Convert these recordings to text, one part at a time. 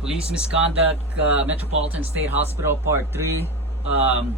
Police Misconduct, Metropolitan State Hospital, Part 3. You can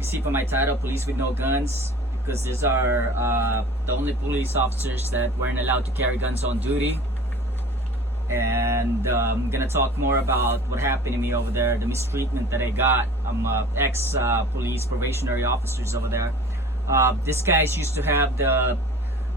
see from my title, Police with No Guns, because these are the only police officers that weren't allowed to carry guns on duty. And I'm gonna talk more about what happened to me over there, the mistreatment that I got. I'm ex-police probationary officers over there. These guys used to have the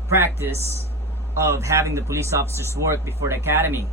practice of having the police officers work before the academy.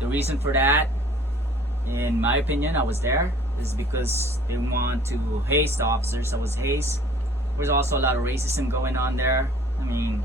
The reason for that, in my opinion, I was there, is because they want to haze the officers. I was hazed. There's also a lot of racism going on there. I mean,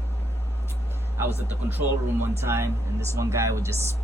I was at the control room one time, and this one guy would just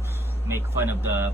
make fun of the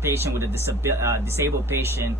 patient with a disabled patient,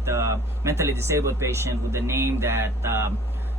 mentally disabled patient, with a name that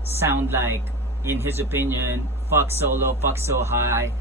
sound like, in his opinion, fuck so low, fuck so high.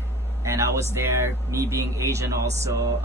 And I was there, me being Asian also,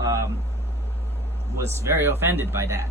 was very offended by that.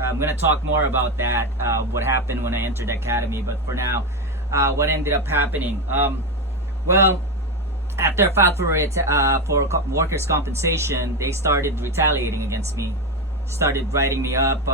I'm going to talk more about that, what happened when I entered the academy. But for now, what ended up happening? Well, after I filed for workers' compensation, they started retaliating against me. Started writing me up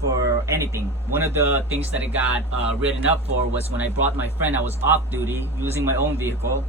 for anything. One of the things that I got written up for was when I brought my friend. I was off duty using my own vehicle,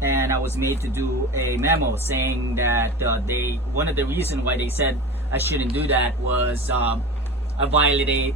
and I was made to do a memo saying that one of the reasons why they said I shouldn't do that was I violated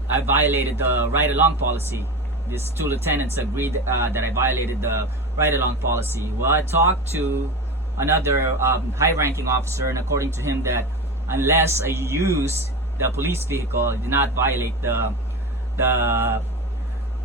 the ride along policy. These two lieutenants agreed that I violated the ride along policy. Well, I talked to another high ranking officer, and according to him, that unless I use the police vehicle, I did not violate the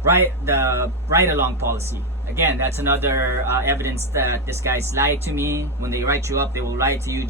ride along policy. Again, that's another evidence that this guy's lied to me. When they write you up, they will lie to you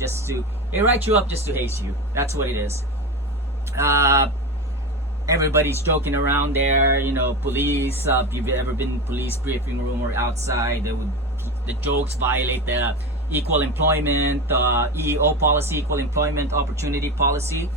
they write you up just to hate you. That's what it is. Everybody's joking around there, you know, police. If you've ever been in police briefing room or outside, the jokes violate the equal employment, EEO policy, equal employment opportunity policy.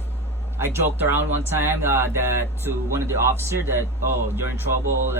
I joked around one time that to one of the officers that, oh, you're in trouble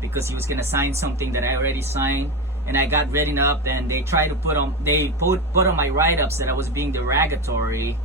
because he was gonna sign something that I already signed, and I got written up, and they tried to put on my write-ups that I was being derogatory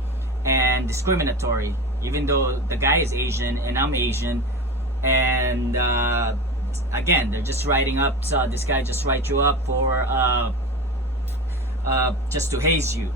and discriminatory, even though the guy is Asian and I'm Asian. And again, they're just writing up. This guy just write you up for just to haze you.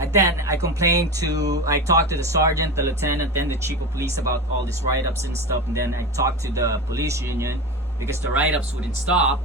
And then I talked to the sergeant, the lieutenant, and the chief of police about all these write-ups and stuff. And then I talked to the police union because the write-ups wouldn't stop.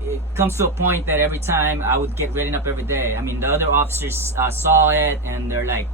It comes to a point that every time I would get written up every day. I mean, the other officers saw it, and they're like,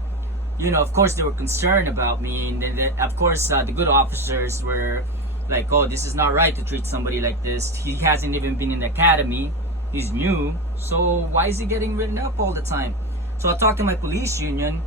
you know, of course they were concerned about me. And then, of course, the good officers were like, oh, this is not right to treat somebody like this. He hasn't even been in the academy. He's new. So why is he getting written up all the time? So I talked to my police union.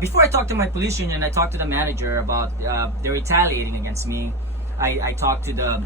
Before I talked to my police union, I talked to the manager about they're retaliating against me. I talked to the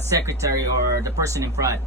secretary or the person in front,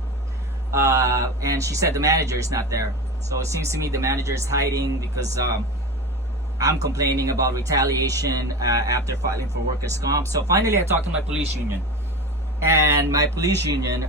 and she said the manager is not there. So it seems to me the manager is hiding because I'm complaining about retaliation after filing for workers' comp. So finally I talked to my police union, and my police union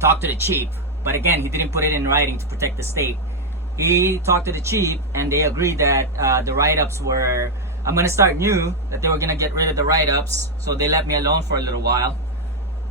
talked to the chief. But again, he didn't put it in writing to protect the state. He talked to the chief, and they agreed that the write-ups were, I'm going to start new, that they were going to get rid of the write-ups. So they let me alone for a little while.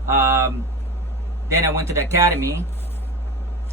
Then I went to the academy.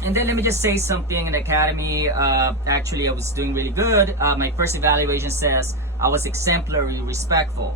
And then let me just say something. In the academy, actually I was doing really good. My first evaluation says I was exemplary respectful.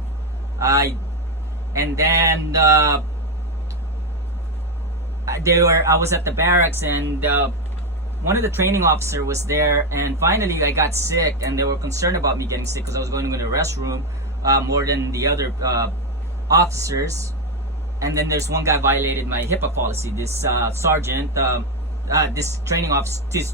And then I was at the barracks, and one of the training officer was there, and finally I got sick, and they were concerned about me getting sick because I was going to the restroom more than the other officers. And then there's one guy violated my HIPAA policy. This sergeant, these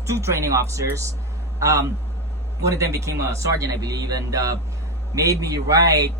two training officers, one of them became a sergeant, I believe, and made me write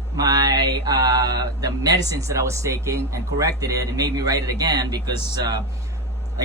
the medicines that I was taking, and corrected it and made me write it again because I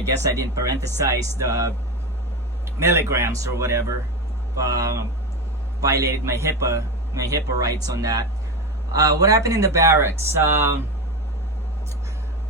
guess I didn't parenthesize the milligrams or whatever. Violated my HIPAA rights on that. What happened in the barracks?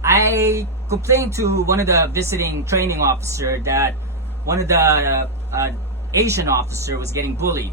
I complained to one of the visiting training officer that one of the Asian officer was getting bullied,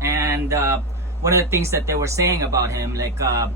and one of the things that they were saying about him, like a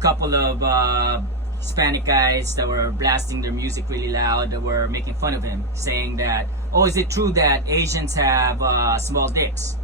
couple of Hispanic guys that were blasting their music really loud, that were making fun of him, saying that, oh, is it true that Asians have small dicks?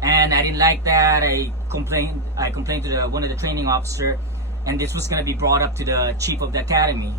And I didn't like that. I complained to one of the training officer, and this was going to be brought up to the chief of the academy.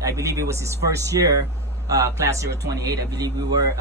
I believe it was his first year, class 028, I believe we were,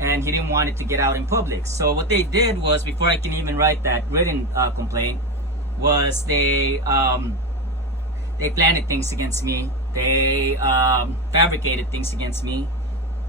and he didn't want it to get out in public. So what they did was, before I can even write that written complaint, was they planted things against me. They fabricated things against me.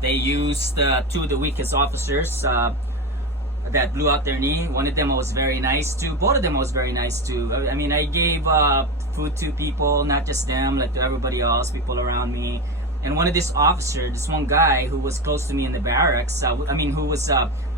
They used two of the weakest officers that blew out their knee. One of them I was very nice to. Both of them I was very nice to. I mean, I gave food to people, not just them, like to everybody else, people around me. And one of this officer, this one guy who was close to me in the barracks, who was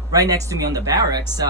right next to me on the barracks,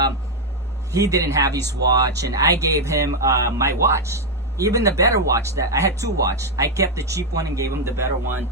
he didn't have his watch, and I gave him my watch. Even the better watch, that I had two watch. I kept the cheap one and gave him the better one,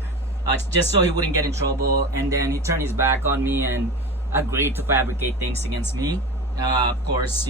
just so he wouldn't get in trouble. And then he turned his back on me and agreed to fabricate things against me. Of course,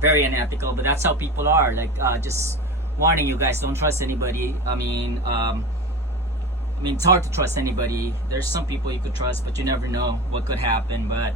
very unethical, but that's how people are. Like, just warning you guys, don't trust anybody. I mean, it's hard to trust anybody. There's some people you could trust, but you never know what could happen. But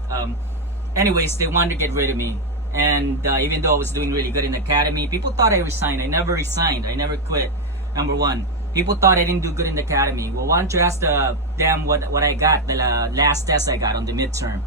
anyways, they wanted to get rid of me. And even though I was doing really good in the academy, people thought I resigned. I never resigned. I never quit. Number one. People thought I didn't do good in the academy. Well, why don't you ask them what I got, the last test I got on the midterm.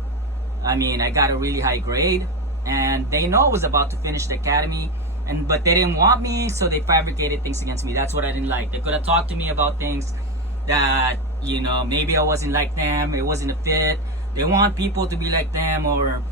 I mean, I got a really high grade, and they know I was about to finish the academy, but they didn't want me, so they fabricated things against me. That's what I didn't like. They could have talked to me about things that, maybe I wasn't like them, it wasn't a fit. They want people to be like them, or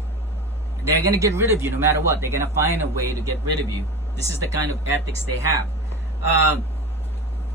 they're gonna get rid of you no matter what. They're gonna find a way to get rid of you. This is the kind of ethics they have.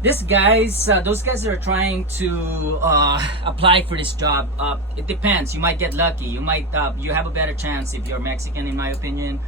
Those guys that are trying to apply for this job, it depends. You might get lucky. You have a better chance if you're Mexican, in my opinion.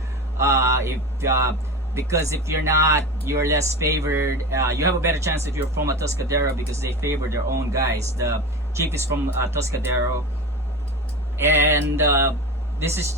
Because if you're not, you're less favored. You have a better chance if you're from a Tuscadero, because they favor their own guys. The chief is from Tuscadero, and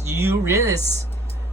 you risk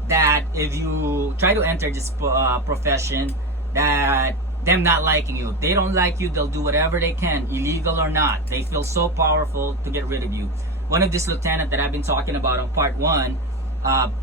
that if you try to enter this profession, that them not liking you. If they don't like you, they'll do whatever they can, illegal or not. They feel so powerful to get rid of you. One of this lieutenant that I've been talking about on part 1,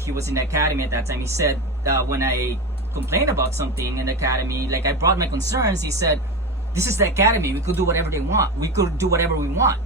he was in the academy at that time. He said, when I complained about something in the academy, like I brought my concerns, he said, this is the academy, we could do whatever they want. We could do whatever we want.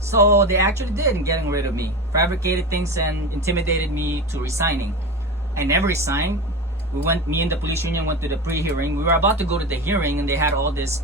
So they actually did in getting rid of me. Fabricated things and intimidated me to resigning. I never resigned. Me and the police union went to the pre-hearing. We were about to go to the hearing, and they had all this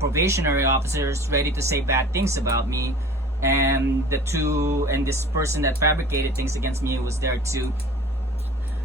probationary officers ready to say bad things about me. And this person that fabricated things against me was there too.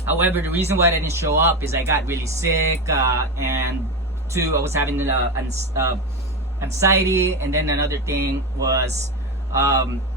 However, the reason why I didn't show up is I got really sick, and two, I was having anxiety, and then another thing was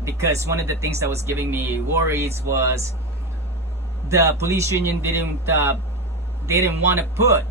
because one of the things that was giving me worries was the police union didn't want to put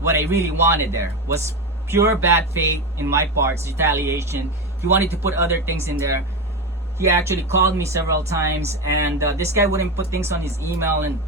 what I really wanted there. Was pure bad faith in my parts, retaliation. He wanted to put other things in there. He actually called me several times, and this guy wouldn't put things on his email, and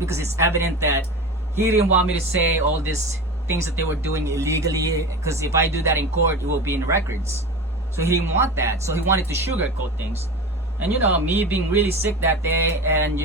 because it's evident that he didn't want me to say all these things that they were doing illegally, because if I do that in court, it will be in records. So he didn't want that. So he wanted to sugarcoat things. And me being really sick that day, and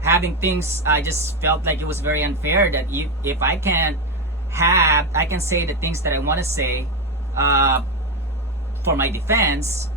having things, I just felt like it was very unfair that if I can say the things that I want to say for my defense.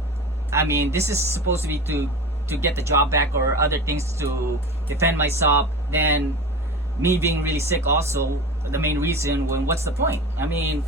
I mean, this is supposed to be to get the job back or other things to defend myself. Then me being really sick also the main reason. What's the point? I mean,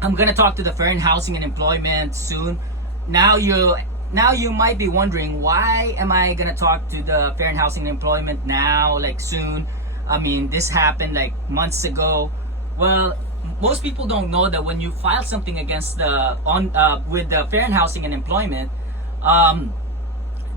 I'm gonna talk to the Fair Housing and Employment soon. Now you might be wondering, why am I gonna talk to the Fair Housing and Employment now, like soon? I mean, this happened like months ago. Well, most people don't know that when you file something against with the Fair Housing and Employment,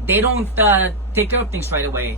they don't take care of things right away.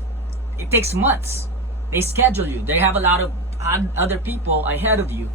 It takes months. They schedule you. They have a lot of other people ahead of you.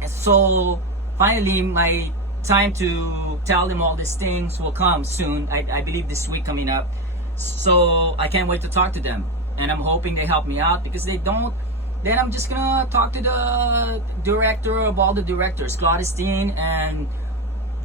And so finally, my time to tell them all these things will come soon. I believe this week coming up. So I can't wait to talk to them. And I'm hoping they help me out, because they don't, then I'm just gonna talk to the director of all the directors, Claudestine, and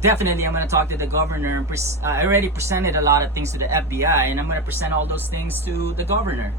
definitely I'm gonna talk to the governor. And I already presented a lot of things to the FBI, and I'm gonna present all those things to the governor.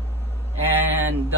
And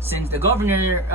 since the governor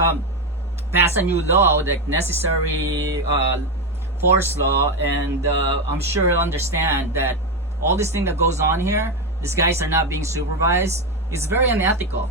passed a new law, the necessary force law, and I'm sure he'll understand that all this thing that goes on here, these guys are not being supervised. It's very unethical.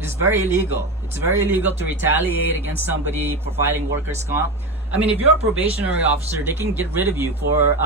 It's very illegal. It's very illegal to retaliate against somebody for filing workers' comp. I mean, if you're a probationary officer, they can get rid of you for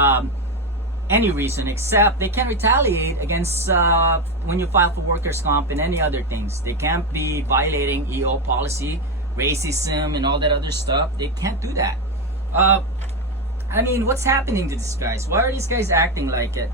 any reason, except they can retaliate against when you file for workers' comp and any other things. They can't be violating EO policy, racism, and all that other stuff. They can't do that. I mean, what's happening to these guys? Why are these guys acting like it?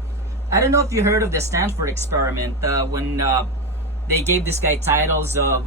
I don't know if you heard of the Stanford experiment when they gave this guy titles of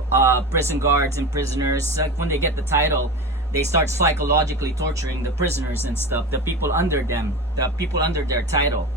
prison guards and prisoners. When they get the title, they start psychologically torturing the prisoners and stuff, the people under them, the people under their title.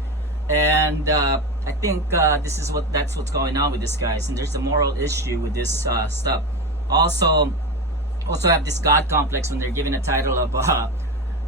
And I think that's what's going on with these guys. And there's a moral issue with this stuff. Also have this God complex when they're given a title of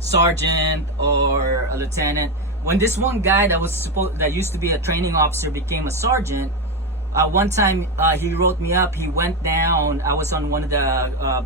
sergeant or a lieutenant. When this one guy that used to be a training officer became a sergeant, one time he wrote me up. He went down. I was on one of the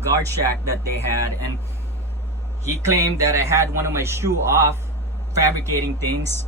guard shack that they had, and he claimed that I had one of my shoe off, fabricating things.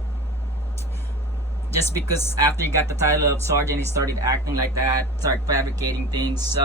Just because after he got the title of sergeant, he started acting like that, started fabricating things.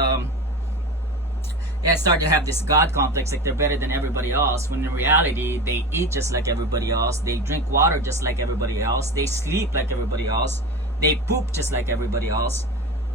Started to have this God complex, like they're better than everybody else, when in reality they eat just like everybody else, they drink water just like everybody else, they sleep like everybody else, they poop just like everybody else.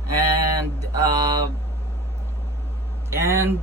And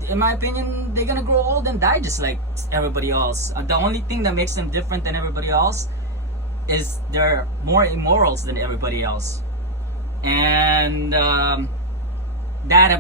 in my opinion, they're gonna grow old and die just like everybody else. The only thing that makes them different than everybody else is they're more immorals than everybody else. And that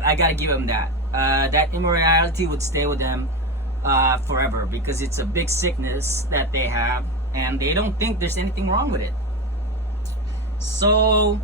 I gotta give them that. That immorality would stay with them forever, because it's a big sickness that they have, and they don't think there's anything wrong with it. So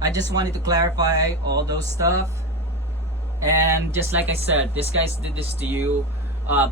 I just wanted to clarify all those stuff. And just like I said, this guys did this to you.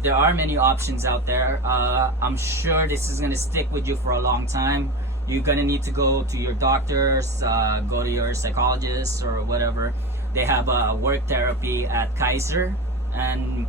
There are many options out there. I'm sure this is gonna stick with you for a long time. You're gonna need to go to your doctors, go to your psychologist or whatever. They have a work therapy at Kaiser, and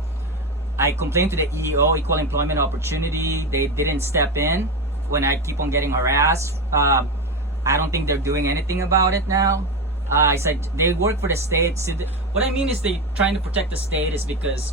I complained to the EEO, Equal Employment Opportunity. They didn't step in when I keep on getting harassed. I don't think they're doing anything about it now. I said they work for the state. So what I mean is they trying to protect the state is because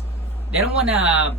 they don't want to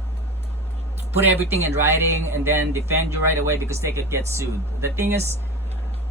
put everything in writing and then defend you right away because they could get sued. The thing is,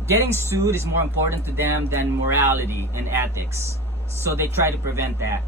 getting sued is more important to them than morality and ethics. So they try to prevent that.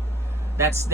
That's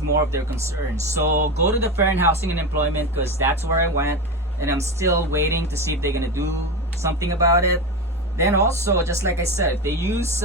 more of their concern. So go to the Fair and Housing and Employment, because that's where I went, and I'm still waiting to see if they're gonna do something about it. Then also, just like I said, if they use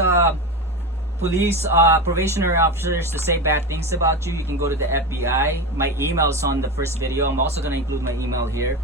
police probationary officers to say bad things about you, you can go to the FBI. My email's on the first video. I'm also gonna include my email here,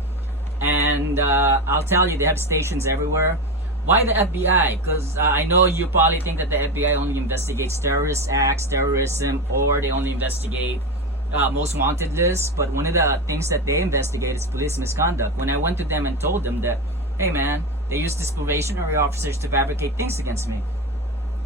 and I'll tell you, they have stations everywhere. Why the FBI? Because I know you probably think that the FBI only investigates terrorist acts, terrorism, or they only investigate most wanted lists. But one of the things that they investigate is police misconduct. When I went to them and told them that, hey man, they use these probationary officers to fabricate things against me,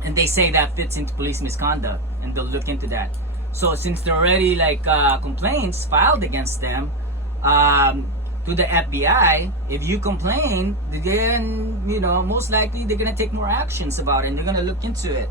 and they say that fits into police misconduct, and they'll look into that. So since there are already complaints filed against them, to the FBI, if you complain, then most likely they're gonna take more actions about it, and they're gonna look into it.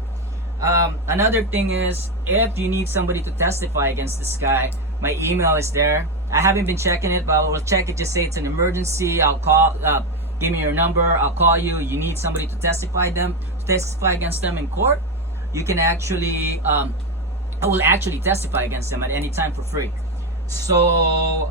Another thing is, if you need somebody to testify against this guy, my email is there. I haven't been checking it, but we'll check it. Just say it's an emergency. I'll call. Give me your number. I'll call you. You need somebody to testify against them in court. You can actually, I will actually testify against them at any time for free. So.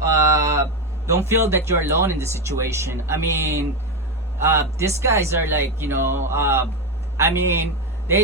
Don't feel that you're alone in the situation. I mean, these guys are they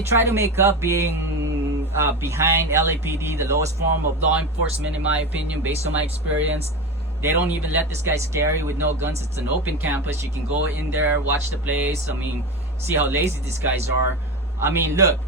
try to make up being behind LAPD, the lowest form of law enforcement in my opinion, based on my experience. They don't even let this guy carry with no guns. It's an open campus. You can go in there, watch the place. I mean, see how lazy these guys are. I mean, look,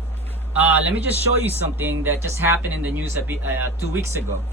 let me just show you something that just happened in the news 2 weeks ago.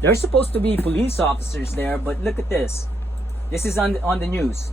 There's supposed to be police officers there, but look at this. This is on the news.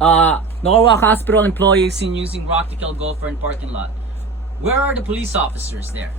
Norwalk Hospital employees seen using rock to kill gopher in parking lot. Where are the police officers there?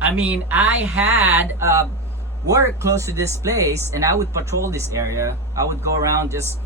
I mean, I had work close to this place, and I would patrol this area. I would go around, just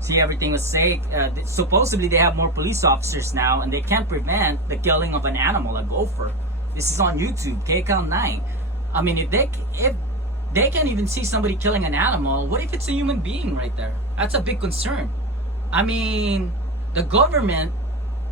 see everything was safe. Supposedly they have more police officers now, and they can't prevent the killing of an animal, a gopher. This is on YouTube, KCAL 9. I mean, if they can't even see somebody killing an animal, what if it's a human being right there? That's a big concern. I mean, the government,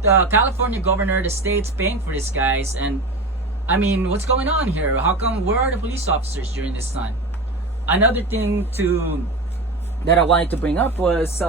the California governor, the state's paying for these guys, and I mean, what's going on here? How come, where are the police officers during this time? Another thing that I wanted to bring up was,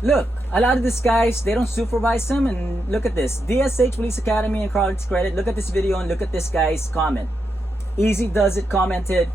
look, a lot of these guys, they don't supervise them, and look at this. DSH Police Academy and Crowd's credit, look at this video and look at this guy's comment. Easy Does It commented,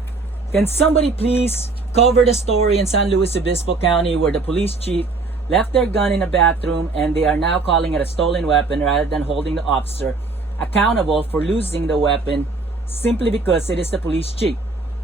can somebody please cover the story in San Luis Obispo County where the police chief left their gun in a bathroom and they are now calling it a stolen weapon rather than holding the officer accountable for losing the weapon simply because it is the police chief.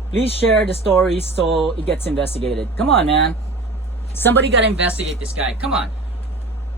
Please share the story so it gets investigated. Come on, man. Somebody gotta investigate this guy. Come on.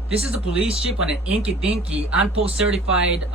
This is the police chief on an inky-dinky, unpost certified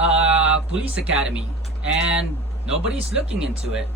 police academy, and nobody's looking into it.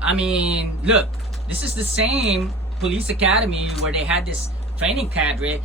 I mean, look, this is the same police academy where they had this training cadre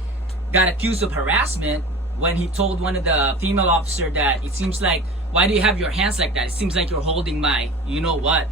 got accused of harassment when he told one of the female officer that it seems like, why do you have your hands like that? It seems like you're holding my, you know what?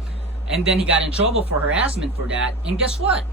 And then he got in trouble for harassment for that. And guess what?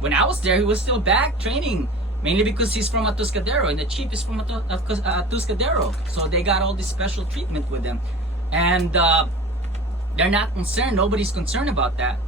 When I was there, he was still back training, mainly because he's from Atuscadero and the chief is from Atuscadero. So they got all this special treatment with them. And they're not concerned. Nobody's concerned about that.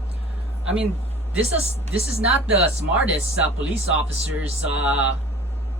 I mean, this is not the smartest police officers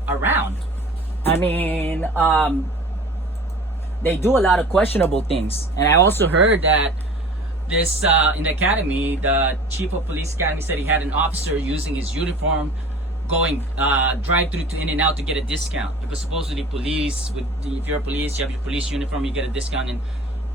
around. I mean, they do a lot of questionable things. And I also heard that this in the academy, the chief of police academy said he had an officer using his uniform going drive-through to In-N-Out to get a discount, because supposedly police, if you're a police, you have your police uniform, you get a discount in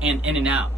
In-N-Out.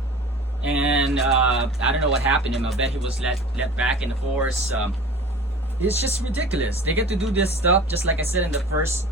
And I don't know what happened to him. I bet he was let back in the force. It's just ridiculous. They get to do this stuff, just like I said in the first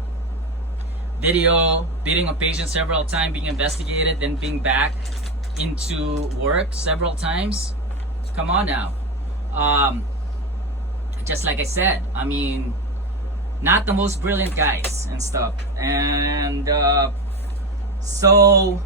video, beating on patients several times, being investigated, then being back into work several times. Come on now. Just like I said, I mean, not the most brilliant guys and stuff. And so,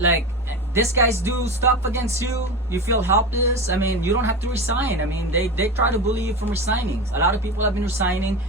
like, these guys do stuff against you, you feel helpless. I mean, you don't have to resign. I mean, they try to bully you from resigning. A lot of people have been resigning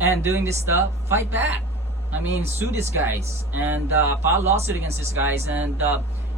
and doing this stuff. Fight back. I mean, sue these guys and file a lawsuit against these guys, and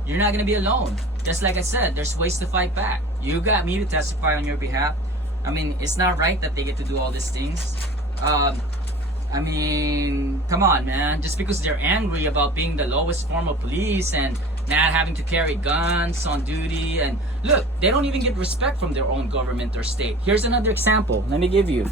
you're not gonna be alone. Just like I said, there's ways to fight back. You got me to testify on your behalf. I mean, it's not right that they get to do all these things. I mean, come on, man. Just because they're angry about being the lowest form of police and not having to carry guns on duty, and look, they don't even get respect from their own government or state. Here's another example. Let me give you.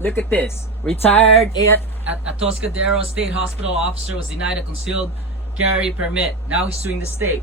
Look at this. Retired at Atuscadero State Hospital officer was denied a concealed carry permit. Now he's suing the state.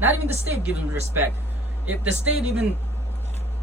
Not even the state gives him respect. If the state even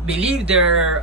believed their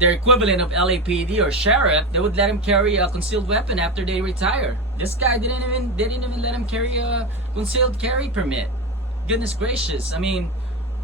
equivalent of LAPD or sheriff, they would let him carry a concealed weapon after they retire. This guy didn't even let him carry a concealed carry permit. Goodness gracious. I mean,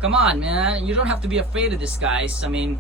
come on, man. You don't have to be afraid of these guys. I mean,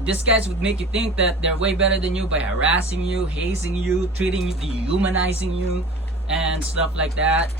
these guys would make you think that they're way better than you by harassing you, hazing you, treating you, dehumanizing you, and stuff like that.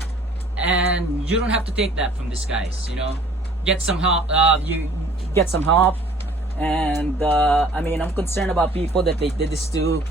And you don't have to take that from these guys, you know. Get some help. You get some help. And I mean, I'm concerned about people that they did this to,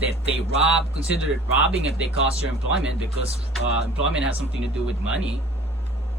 that they rob, consider it robbing if they cost your employment, because employment has something to do with money.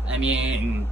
I mean,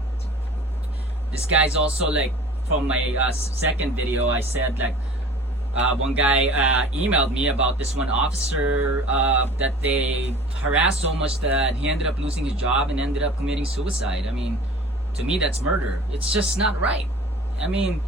this guy's also like, from my second video, I said like, One guy emailed me about this one officer that they harassed so much that he ended up losing his job and ended up committing suicide. I mean, to me, that's murder. It's just not right. I mean,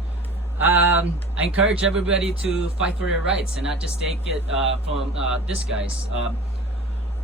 I encourage everybody to fight for their rights and not just take it from this guy's.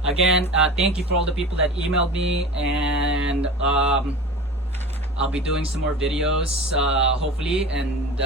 Again, thank you for all the people that emailed me, and I'll be doing some more videos hopefully, and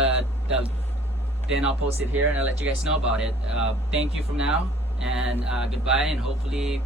then I'll post it here and I'll let you guys know about it. Thank you from now, and goodbye, and hopefully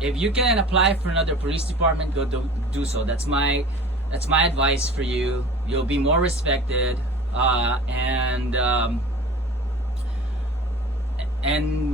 if you can apply for another police department, go do so. That's my advice for you. You'll be more respected, and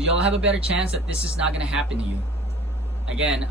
you'll have a better chance that this is not going to happen to you again.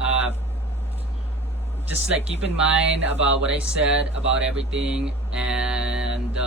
Just like keep in mind about what I said about everything, and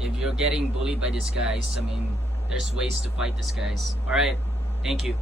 if you're getting bullied by these guys, I mean, there's ways to fight these guys. All right, thank you.